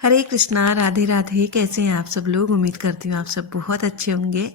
हरे कृष्णा, राधे राधे। कैसे हैं आप सब लोग? उम्मीद करती हूँ आप सब बहुत अच्छे होंगे।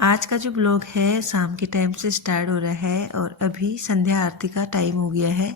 आज का जो ब्लॉग है शाम के टाइम से स्टार्ट हो रहा है और अभी संध्या आरती का टाइम हो गया है।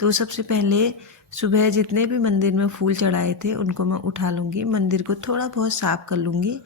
तो सबसे पहले सुबह जितने भी मंदिर में फूल चढ़ाए थे उनको मैं उठा लूँगी, मंदिर को थोड़ा बहुत साफ कर लूँगी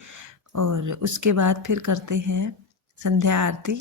और उसके बाद फिर करते हैं संध्या आरती।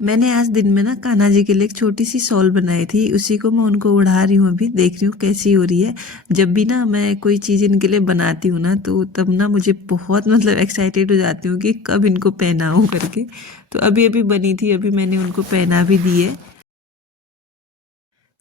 मैंने आज दिन में ना कान्हा जी के लिए एक छोटी सी शॉल बनाई थी, उसी को मैं उनको उड़ा रही हूँ। अभी देख रही हूँ कैसी हो रही है। जब भी ना मैं कोई चीज़ इनके लिए बनाती हूँ ना तो तब ना मुझे बहुत एक्साइटेड हो जाती हूँ कि कब इनको पहनाऊँ करके। तो अभी अभी बनी थी, अभी मैंने उनको पहना भी दी है।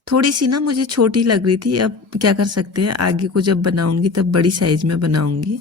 थोड़ी सी ना मुझे छोटी लग रही थी, अब क्या कर सकते हैं, आगे को जब बनाऊंगी तब बड़ी साइज में बनाऊंगी।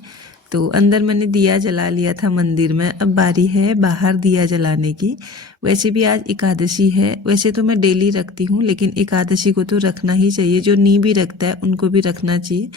तो अंदर मैंने दिया जला लिया था मंदिर में, अब बारी है बाहर दिया जलाने की। वैसे भी आज एकादशी है, वैसे तो मैं डेली रखती हूँ लेकिन एकादशी को तो रखना ही चाहिए, जो नहीं भी रखता है उनको भी रखना चाहिए।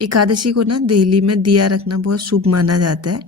एकादशी को ना डेली में दिया रखना बहुत शुभ माना जाता है।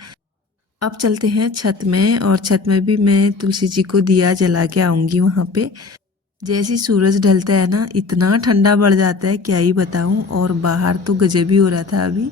अब चलते हैं छत में, और छत में भी मैं तुलसी जी को दिया जला के आऊंगी वहां पे। जैसे ही सूरज ढलता है ना इतना ठंडा बढ़ जाता है, क्या ही बताऊं। और बाहर तो गजब ही हो रहा था, अभी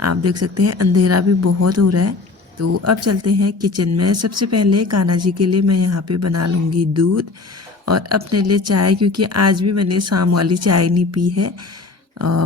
आप देख सकते हैं अंधेरा भी बहुत हो रहा है। तो अब चलते हैं किचन में। सबसे पहले कान्हा जी के लिए मैं यहाँ पे बना लूँगी दूध और अपने लिए चाय, क्योंकि आज भी मैंने शाम वाली चाय नहीं पी है।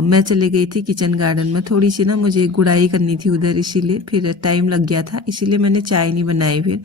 मैं चली गई थी किचन गार्डन में, थोड़ी सी ना मुझे गुड़ाई करनी थी उधर, इसीलिए फिर टाइम लग गया था, इसीलिए मैंने चाय नहीं बनाई फिर।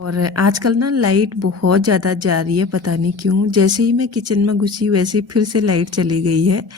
और आजकल ना लाइट बहुत ज़्यादा जा रही है, पता नहीं क्यों। जैसे ही मैं किचन में घुसी वैसे ही फिर से लाइट चली गई है।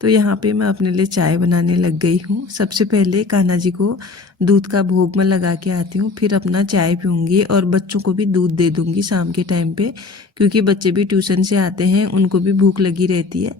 तो यहाँ पे मैं अपने लिए चाय बनाने लग गई हूँ। सबसे पहले कान्हा जी को दूध का भोग में लगा के आती हूँ, फिर अपना चाय पीऊँगी और बच्चों को भी दूध दे दूँगी शाम के टाइम पे, क्योंकि बच्चे भी ट्यूशन से आते हैं, उनको भी भूख लगी रहती है।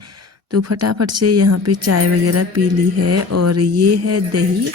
तो फटाफट से यहाँ पे चाय वगैरह पी ली है। और ये है दही,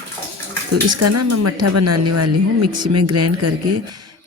तो इसका ना मैं मट्ठा बनाने वाली हूँ मिक्सी में ग्राइंड करके,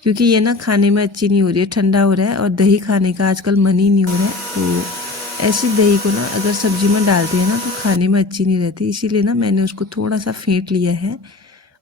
क्योंकि ये ना खाने में अच्छी नहीं हो रही है, ठंडा हो रहा है और दही खाने का आजकल मन ही नहीं हो रहा है। तो ऐसी दही को ना अगर सब्जी में डालते हैं ना तो खाने में अच्छी नहीं रहती, इसीलिए ना मैंने उसको थोड़ा सा फेंट लिया है।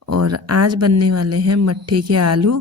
और आज बनने वाले हैं मट्ठे के आलू।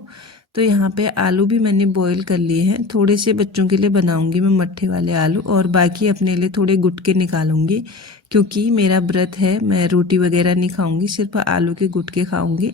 तो यहाँ पे आलू भी मैंने बॉईल कर लिए हैं, थोड़े से बच्चों के लिए बनाऊंगी मैं मट्ठे वाले आलू और बाकी अपने लिए थोड़े गुटके निकालूंगी, क्योंकि मेरा व्रत है, मैं रोटी वगैरह नहीं खाऊंगी, सिर्फ आलू के गुटके खाऊंगी।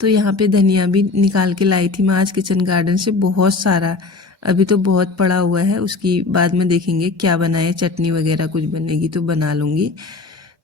तो यहाँ पे धनिया भी निकाल के लाई थी मैं आज किचन गार्डन से, बहुत सारा। अभी तो बहुत पड़ा हुआ है, उसकी बाद में देखेंगे क्या बनाए, चटनी वगैरह कुछ बनेगी तो बना लूँगी।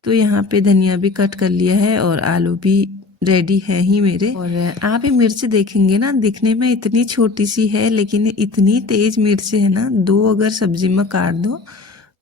तो यहाँ पे धनिया भी कट कर लिया है और आलू भी रेडी है ही मेरे। और आप ये मिर्च देखेंगे ना, दिखने में इतनी छोटी सी है लेकिन इतनी तेज मिर्च है ना, दो अगर सब्जी में काट दो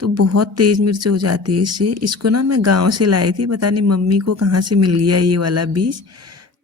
तो बहुत तेज मिर्च हो जाती है इससे। इसको ना मैं गांव से लाई थी, पता नहीं मम्मी को कहाँ से मिल गया ये वाला बीज,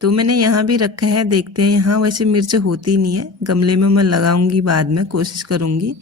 तो मैंने यहाँ भी रखा है। देखते हैं, यहाँ वैसे मिर्च होती नहीं है, गमले में मैं लगाऊंगी बाद में, कोशिश करूंगी।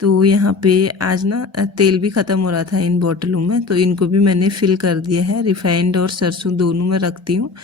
तो यहाँ पे आज ना तेल भी ख़त्म हो रहा था इन बोतलों में, तो इनको भी मैंने फिल कर दिया है। रिफाइंड और सरसों दोनों में रखती हूँ।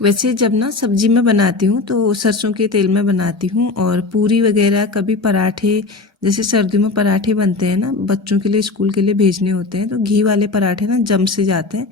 वैसे जब ना सब्जी में बनाती हूँ तो सरसों के तेल में बनाती हूँ, और पूरी वगैरह कभी पराठे, जैसे सर्दियों में पराठे बनते हैं ना, बच्चों के लिए स्कूल के लिए भेजने होते हैं, तो घी वाले पराठे ना जम से जाते हैं,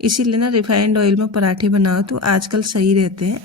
इसीलिए ना रिफाइंड ऑयल में पराठे बनाओ तो आजकल सही रहते हैं,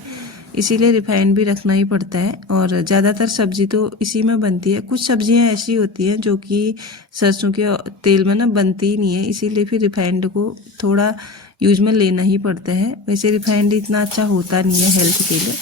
इसीलिए रिफाइंड भी रखना ही पड़ता है। और ज़्यादातर सब्जी तो इसी में बनती है। कुछ सब्जियां ऐसी होती हैं जो कि सरसों के तेल में ना बनती ही नहीं है, इसीलिए फिर रिफाइंड को थोड़ा यूज में लेना ही पड़ता है। वैसे रिफाइंड इतना अच्छा होता नहीं है हेल्थ के लिए।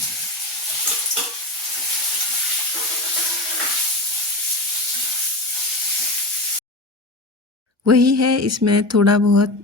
वही है, इसमें थोड़ा बहुत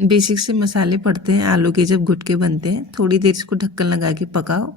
बेसिक से मसाले पड़ते हैं आलू के जब गुटके बनते हैं। थोड़ी देर इसको ढक्कन लगा के पकाओ,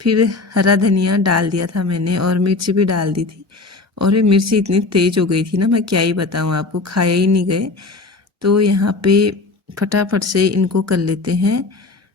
फिर हरा धनिया डाल दिया था मैंने और मिर्ची भी डाल दी थी। और ये मिर्ची इतनी तेज हो गई थी ना, मैं क्या ही बताऊँ आपको, खाए ही नहीं गए। तो यहाँ पे फटाफट से इनको कर लेते हैं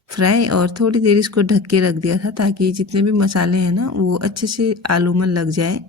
फ्राई, और थोड़ी देर इसको ढक के रख दिया था ताकि जितने भी मसाले हैं ना वो अच्छे से आलू में लग जाए।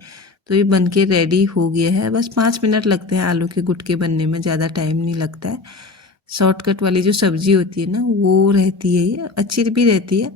तो ये बन के रेडी हो गया है, बस 5 मिनट लगते हैं आलू के गुटके बनने में, ज़्यादा टाइम नहीं लगता है। शॉर्टकट वाली जो सब्जी होती है ना वो रहती है, ये अच्छी भी रहती है।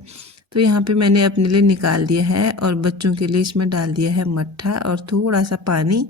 तो यहाँ पे मैंने अपने लिए निकाल दिया है और बच्चों के लिए इसमें डाल दिया है मट्ठा और थोड़ा सा पानी,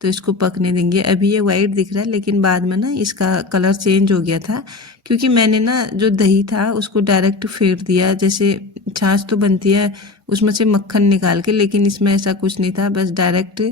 तो इसको पकने देंगे। अभी ये वाइट दिख रहा है लेकिन बाद में ना इसका कलर चेंज हो गया था, क्योंकि मैंने ना जो दही था उसको डायरेक्ट फेंट दिया, जैसे छाछ तो बनती है उसमें से मक्खन निकाल के, लेकिन इसमें ऐसा कुछ नहीं था, बस डायरेक्ट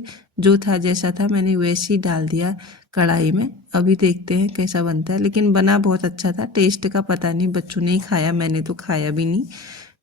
जो था जैसा था मैंने वैसे ही डाल दिया कढ़ाई में। अभी देखते हैं कैसा बनता है, लेकिन बना बहुत अच्छा था। टेस्ट का पता नहीं, बच्चों ने ही खाया, मैंने तो खाया भी नहीं।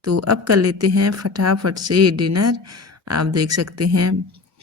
तो अब कर लेते हैं फटाफट से डिनर। आप देख सकते हैं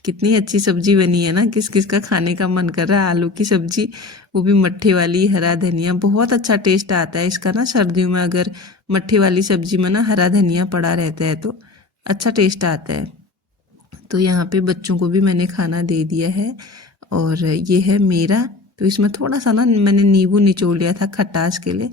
कितनी अच्छी सब्जी बनी है ना, किस किस का खाने का मन कर रहा है। आलू की सब्जी, वो भी मट्ठे वाली, हरा धनिया, बहुत अच्छा टेस्ट आता है इसका ना। सर्दियों में अगर मट्ठे वाली सब्जी में ना हरा धनिया पड़ा रहता है तो अच्छा टेस्ट आता है। तो यहाँ पे बच्चों को भी मैंने खाना दे दिया है, और ये है मेरा। तो इसमें थोड़ा सा ना मैंने नींबू निचोड़ लिया था खटास के लिए।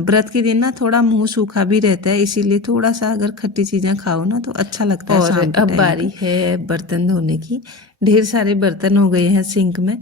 व्रत के दिन ना थोड़ा मुंह सूखा भी रहता है, इसीलिए थोड़ा सा अगर खट्टी चीज़ें खाओ ना तो अच्छा लगता है। और शाम के अब बारी है बर्तन धोने की। ढेर सारे बर्तन हो गए हैं सिंक में,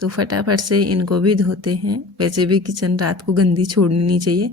तो फटाफट से इनको भी धोते हैं। वैसे भी किचन रात को गंदी छोड़नी नहीं चाहिए।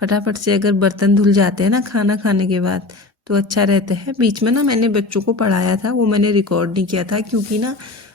फटाफट से अगर बर्तन धुल जाते हैं ना खाना खाने के बाद तो अच्छा रहता है। बीच में ना मैंने बच्चों को पढ़ाया था, वो मैंने रिकॉर्ड नहीं किया था, क्योंकि ना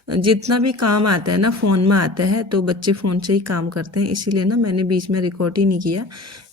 जितना भी काम आता है ना फ़ोन में आता है, तो बच्चे फ़ोन से ही काम करते हैं, इसीलिए ना मैंने बीच में रिकॉर्ड ही नहीं किया,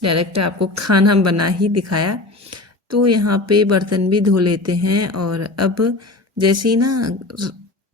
डायरेक्ट आपको खाना बना ही दिखाया। तो यहाँ पे बर्तन भी धो लेते हैं। और अब जैसे ही ना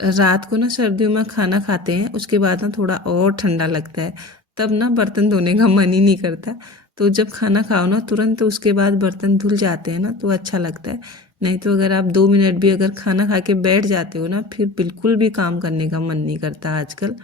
रात को ना सर्दियों में खाना खाते हैं उसके बाद ना थोड़ा और ठंडा लगता है, तब ना बर्तन धोने का मन ही नहीं करता। तो जब खाना खाओ ना तुरंत तो उसके बाद बर्तन धुल जाते हैं ना तो अच्छा लगता है। नहीं तो अगर आप 2 मिनट भी अगर खाना खा के बैठ जाते हो ना, फिर बिल्कुल भी काम करने का मन नहीं करता आजकल।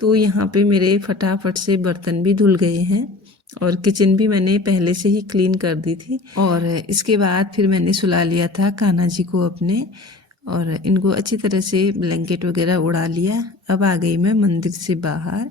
तो यहाँ पे मेरे फटाफट से बर्तन भी धुल गए हैं, और किचन भी मैंने पहले से ही क्लीन कर दी थी। और इसके बाद फिर मैंने सुला लिया था कान्हा जी को अपने, और इनको अच्छी तरह से ब्लैंकेट वगैरह उड़ा लिया। अब आ गई मैं मंदिर से बाहर।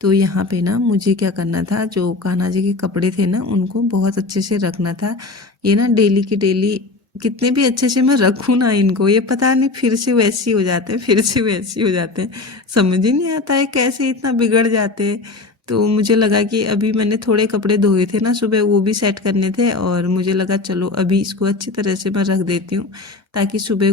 तो यहाँ पे ना मुझे क्या करना था, जो कान्हा जी के कपड़े थे ना उनको बहुत अच्छे से रखना था। ये ना डेली की डेली कितने भी अच्छे से मैं रखूँ ना इनको, ये पता नहीं फिर से वैसे ही हो जाते हैं, फिर से वैसे ही हो जाते हैं। समझ ही नहीं आता है कैसे इतना बिगड़ जाते हैं। तो मुझे लगा कि अभी मैंने थोड़े कपड़े धोए थे ना सुबह, वो भी सेट करने थे, और मुझे लगा चलो अभी इसको अच्छी तरह से मैं रख देती हूँ, ताकि सुबह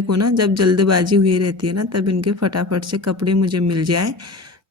को ना जब जल्दबाजी हुई रहती है ना तब इनके फटाफट से कपड़े मुझे मिल जाए।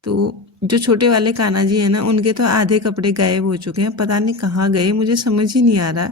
तो जो छोटे वाले कान्हा जी हैं ना उनके तो आधे कपड़े गायब हो चुके हैं, पता नहीं कहाँ गए, मुझे समझ ही नहीं आ रहा।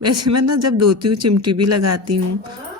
वैसे मैं ना जब धोती हूँ चिमटी भी लगाती हूँ,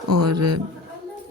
और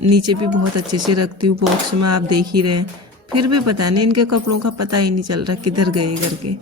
नीचे भी बहुत अच्छे से रखती हूँ बॉक्स में, आप देख ही रहे हैं, फिर भी पता नहीं इनके कपड़ों का पता ही नहीं चल रहा किधर गए करके।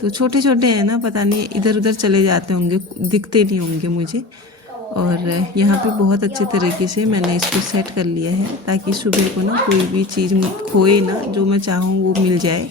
तो छोटे छोटे हैं ना, पता नहीं इधर उधर चले जाते होंगे, दिखते नहीं होंगे मुझे। और यहाँ पे बहुत अच्छे तरीके से मैंने इसको सेट कर लिया है, ताकि सुबह को ना कोई भी चीज़ खोए ना, जो मैं चाहूँ वो मिल जाए।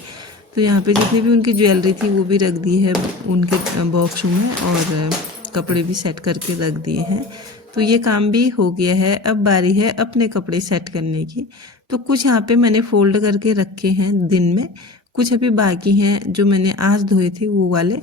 तो यहाँ पे जितनी भी उनकी ज्वेलरी थी वो भी रख दी है उनके बॉक्स में, और कपड़े भी सेट करके रख दिए हैं। तो ये काम भी हो गया है। अब बारी है अपने कपड़े सेट करने की। तो कुछ यहाँ पे मैंने फोल्ड करके रखे हैं दिन में, कुछ अभी बाकी हैं जो मैंने आज धोए थे वो वाले।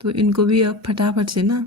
तो इनको भी अब फटाफट से ना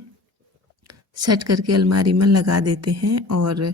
सेट करके अलमारी में लगा देते हैं। और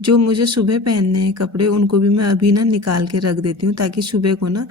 जो मुझे सुबह पहनने हैं कपड़े उनको भी मैं अभी ना निकाल के रख देती हूँ, ताकि सुबह को ना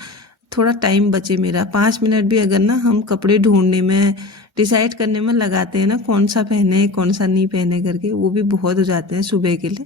थोड़ा टाइम बचे मेरा। 5 मिनट भी अगर ना हम कपड़े ढूंढने में, डिसाइड करने में लगाते हैं ना कौन सा पहने कौन सा नहीं पहने करके, वो भी बहुत हो जाते हैं सुबह के लिए।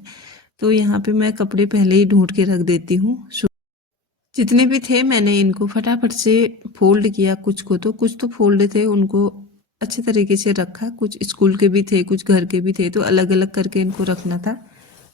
तो यहाँ पे मैं कपड़े पहले ही ढूंढ के रख देती हूँ। जितने भी थे मैंने इनको फटाफट से फोल्ड किया, कुछ तो फोल्ड थे उनको अच्छे तरीके से रखा, कुछ स्कूल के भी थे कुछ घर के भी थे, तो अलग अलग करके इनको रखना था।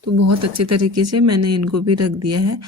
तो बहुत अच्छे तरीके से मैंने इनको भी रख दिया है।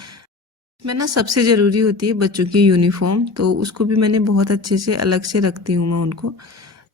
मैं ना सबसे ज़रूरी होती है बच्चों की यूनिफॉर्म, तो उसको भी मैंने बहुत अच्छे से अलग से रखती हूँ मैं उनको,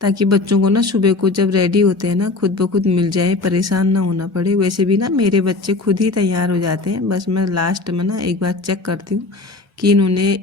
ताकि बच्चों को ना सुबह को जब रेडी होते हैं ना खुद ब खुद मिल जाए, परेशान ना होना पड़े। वैसे भी ना मेरे बच्चे खुद ही तैयार हो जाते हैं, बस मैं लास्ट में ना एक बार चेक करती हूँ कि इन्होंने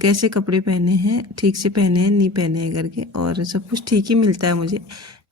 कैसे कपड़े पहने हैं, ठीक से पहने हैं नहीं पहने हैं करके, और सब कुछ ठीक ही मिलता है मुझे।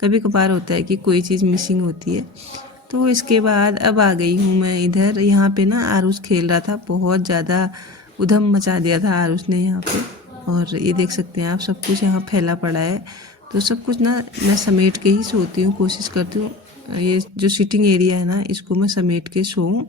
कभी कभार होता है कि कोई चीज़ मिसिंग होती है। तो इसके बाद अब आ गई हूँ मैं इधर। यहाँ पे ना आरुष खेल रहा था, बहुत ज़्यादा उधम मचा दिया था आरुष ने यहाँ पे। और ये देख सकते हैं आप, सब कुछ यहाँ फैला पड़ा है। तो सब कुछ ना मैं समेट के ही सोती हूँ, कोशिश करती हूँ ये जो सिटिंग एरिया है ना इसको मैं समेट के सोऊं।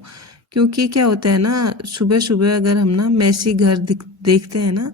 क्योंकि क्या होता है ना, सुबह सुबह अगर हम ना मैसी घर देखते हैं ना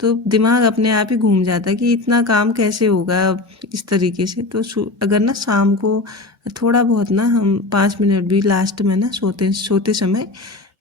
तो दिमाग अपने आप ही घूम जाता है कि इतना काम कैसे होगा इस तरीके से। तो अगर ना शाम को थोड़ा बहुत ना हम 5 मिनट भी लास्ट में ना सोते सोते समय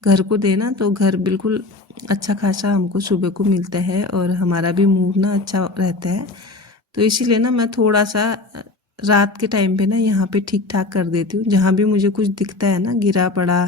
घर को देना तो घर बिल्कुल अच्छा खासा हमको सुबह को मिलता है और हमारा भी मूड ना अच्छा रहता है। तो इसीलिए ना मैं थोड़ा सा रात के टाइम पे ना यहाँ पे ठीक ठाक कर देती हूँ। जहाँ भी मुझे कुछ दिखता है ना गिरा पड़ा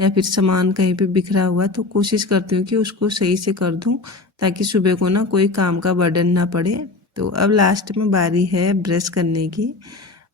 या फिर सामान कहीं पे बिखरा हुआ, तो कोशिश करती हूँ कि उसको सही से कर दूँ, ताकि सुबह को ना कोई काम का बर्डन ना पड़े। तो अब लास्ट में बारी है ब्रश करने की,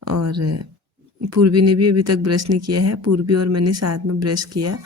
और पूर्वी ने भी अभी तक ब्रश नहीं किया है। पूर्वी और मैंने साथ में ब्रश किया।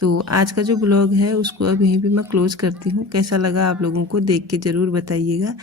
तो आज का जो ब्लॉग है उसको अब यहीं पे मैं क्लोज करती हूँ। कैसा लगा आप लोगों को देख के ज़रूर बताइएगा।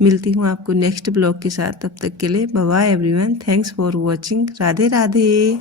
मिलती हूँ आपको नेक्स्ट ब्लॉग के साथ, तब तक के लिए bye bye everyone, thanks for watching, Radhe Radhe.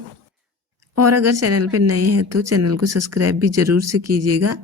और अगर चैनल पे नए हैं तो चैनल को सब्सक्राइब भी ज़रूर से कीजिएगा।